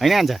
होइन हान्छ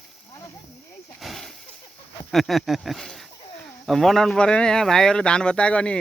बनाउनु पऱ्यो नि यहाँ भाइहरूले धान भत्ताएको अनि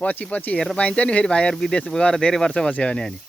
पछि पछि हेर्न पाइन्छ नि फेरि भाइहरू विदेश गएर धेरै वर्ष बस्यो भने अनि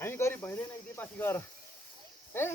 हामी गरिब भइँदैन यदि पछि गएर है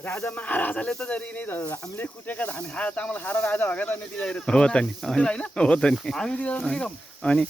राजा महाराजाले त जरी नै हामीले कुटेका धान खाएर चामल खाएर राजा भएका त नि हो त नि हो त नि हामी के कम अनि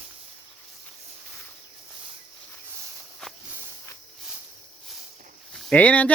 भ्याएन हान्छ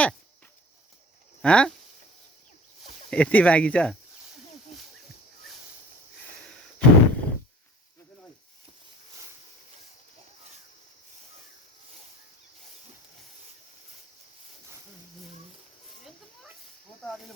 यति बाँकी छ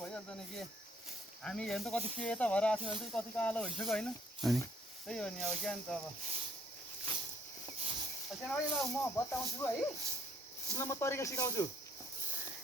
भइहाल्छ नि के हामी हेर्नु त कति सेता भएर आएको भने चाहिँ कति कालो भइसक्यो होइन अनि त्यही हो नि अब ज्ञान त अब सानो म बताउँछु है तिमीलाई म तरिका सिकाउँछु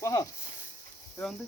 पह अन्त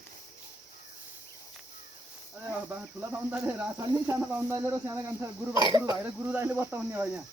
अरे ठुला बाहुनदाले रासाले सानो बाहुनदाले र सानो कान्छा गुरु भाइ र गुरु दाइले बताउने भयो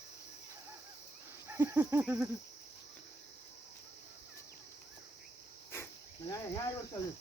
यहाँ यहाँ आइबस्छु हजुर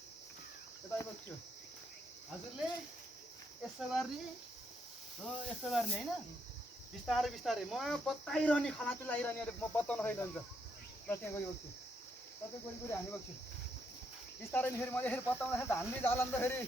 यता आइबस्छु हजुरले यसो गर्ने हो यसो गर्ने होइन बिस्तारै बिस्तारै म बताइरहने खलाती लगाइरहने अरे म बताउन खैरहन्छ ल त्यहाँ गइबस्छु तपाईँ गोरी हानिबस्छु बिस्तारै नि फेरि मैले फेरि बताउँदाखेरि धान्ने जाला नि त फेरि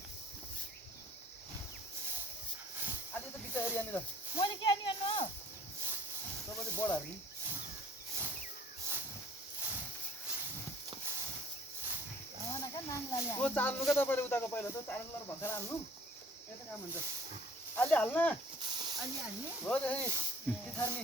अलि त बिस्तारै यहाँनिर मैले के अनि गर्नु तपाईँले बढाहरू नि त्यो चाल्नु क्या तपाईँले उताको पहिला त चाल्नु भर्खर हाल्नु यता काम हुन्छ अलि हाल्न अलि हाल्ने हो त्यसरी पिछार्ने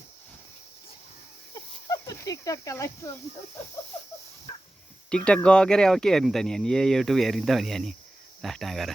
टिकटकका लागि टिकटक गयो के अरे अब के हेर्ने त नि यो युट्युब हेर्ने त हो नि अनि लास्टमा गएर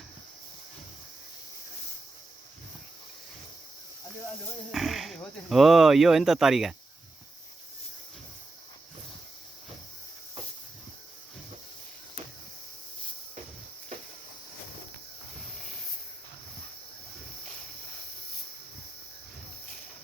हो यो हो नि त तरिका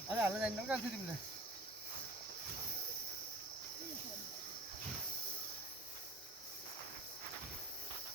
अलि हाल्न जान्दैन कान्छ तिमीले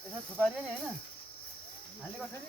यसो थुपारियो नि होइन हाल्ने कसरी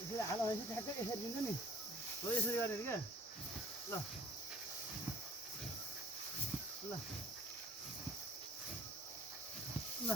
यसरी हाल भनेपछि ठ्याक्कै यसरी दिन्छ नि हो यसरी गरेर क्या ल ल ल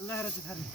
लगाएर चाहिँ थार्ने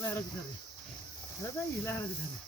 लगाएर चाहिँ थार्ने र चाहिँ हिलाएर चाहिँ थार्ने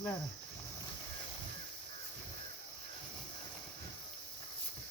लगाएर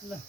ल ल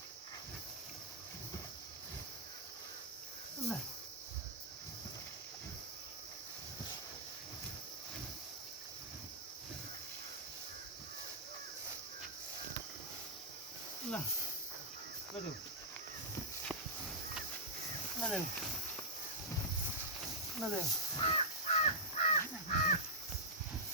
ल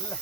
ल ल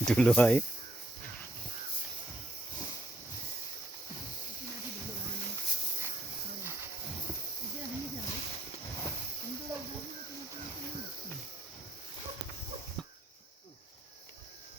ठुलो है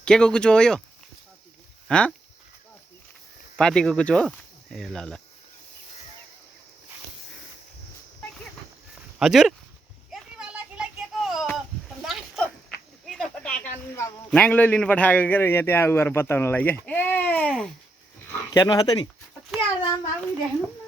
के को कुचो हो यो पातीको कुचो हो ए ल ल हजुर यति बेला के को कानुन बाबु नाङ्लो लिनु पठाएको के अरे यहाँ त्यहाँ उयो बताउनलाई क्या ए क्यार्नु हो त नि के आराम बाबु देख्नु न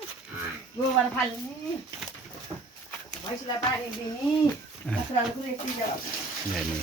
गोबर फाल्ने भैँसीलाई पानी दिने कुखुरालाई कुनै चिजहरू हेर्नु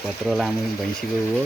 कत्रो लामो भैँसीको हो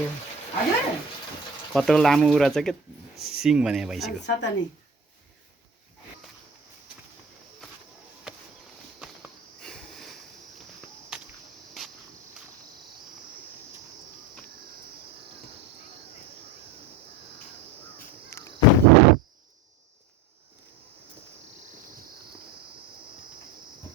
हजुर कत्रो लामो रहेछ के सिङ भने भैँसीको छ त नि